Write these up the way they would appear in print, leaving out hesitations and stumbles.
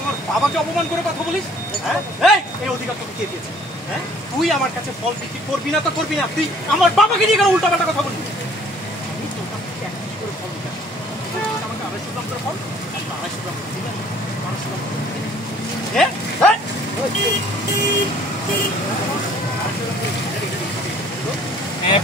আমার বাবাকে অপমান করে কথা বলিস? এই অধিকার তোকে কে দিয়েছে? হ্যাঁ, তুই আমার কাছে ফল বিক্রি করবি না তো করবি না, তুই আমার বাবাকে নিয়ে কেন উল্টাপাল্টা কথা বলবি? আমি তোর কাছ থেকে 1 কেজি করে ফল নিতে আমাকে 250 গ্রাম করে ফল, 250 গ্রাম করে দিবি, 250 গ্রাম করে দিবি।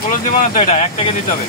পোলস দিব না তো, এটা 1 টাকা দিতে হবে।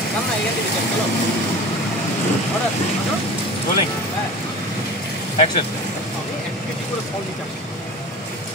বলি অ্যাকশন। আমি 1 কেজি করে ফল নিতে আসি,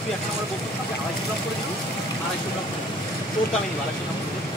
তুই এখন আমার বলতে থাকবে 250 গ্রাম করে দিবি, 250 গ্রাম করে দিবি, তোর দামে নিবি 250 গ্রাম করে দিবি।